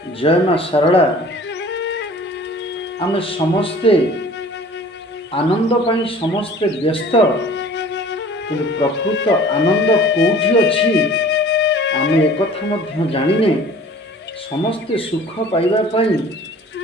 जय माँ शारदा। आमे समस्ते आनंद पाई समस्ते व्यस्त, कि प्रकृत आनंद कौटी अच्छी आमे एक मध्य जानिने। समस्ते सुख पाइबा पाई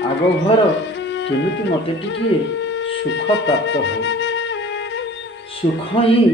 आगभर केमिति मते टिके सुख प्राप्त हो। सुख ही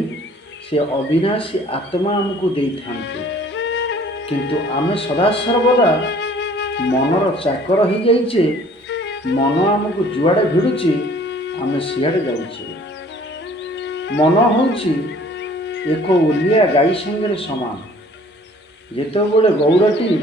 से अविनाशी आत्मा आमको देइथांते, किंतु आमे सदा सर्वदा मनर चाकर हो जाइए। मन आमको जुआड़े भिड़ुची आमे सियाड़े जाउछे। मन होउची एक ओलिया गाई संगे समान। जेतेबेले गौड़टी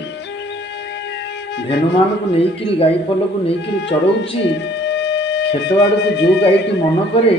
धेनु मान को लेकिन गाई पल को लेकिन चढ़ाऊँची, खेत आड़ को जो गाईटी मन करे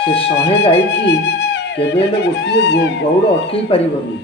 से 100 गाई की केबेले गोटे गौड़ अटकई पारिबनी।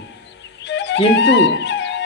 किंतु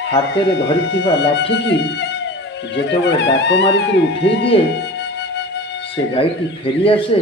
हाथ में धरी लाठी की जेतेबेले डाक मारिक उठे दिए, से गाईटी फेरी आसे,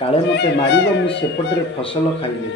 काले मते मारिब मु सेपटे फसल खाइबी,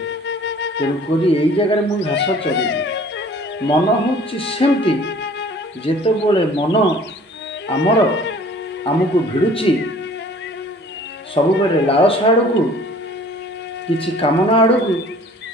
तेणुक यही जगह मु घास चढ़ी। मन होची सेमती, जेतेबेले मन आमर आमको भिड़ुची सब बेले लालस आड़कू किछि कामना आड़कू,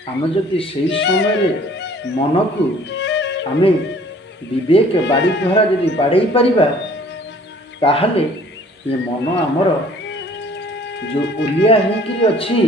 आमे जदि सही समय मन को आमे विवेक बाड़ी द्वारा यदि बाड़े पारिबा, ताहले ये मन आमर जो ओलिया होकर अच्छी,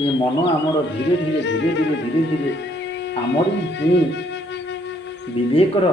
ये मन आमर धीरे धीरे धीरे धीरे धीरे धीरे आमर ही विवेकर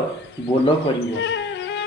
बोल करिवो।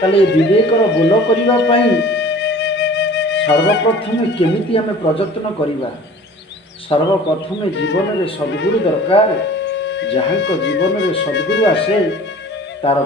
ताले विवेकर बोल करिबा पाई सर्वप्रथम केमिति आमे प्रयत्न करिबा। सर्वप्रथम जीवन में सद्गुरु दरकार। जहाँ जीवन में सद्गुरु आसे तार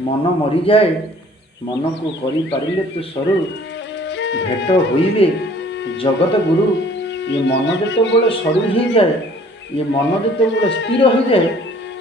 मन मरी जाए। मन को करी पारिले तो सरू भेट होइबे जगत गुरु। ये मन जेतेबेले सरू हो जाए, ये मन जेतेबेले स्थिर हो जाए,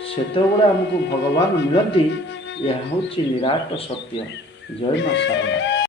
सेतेबेले आमको भगवान मिलती। यह हूँ निराट सत्य। जय माँ शारदा।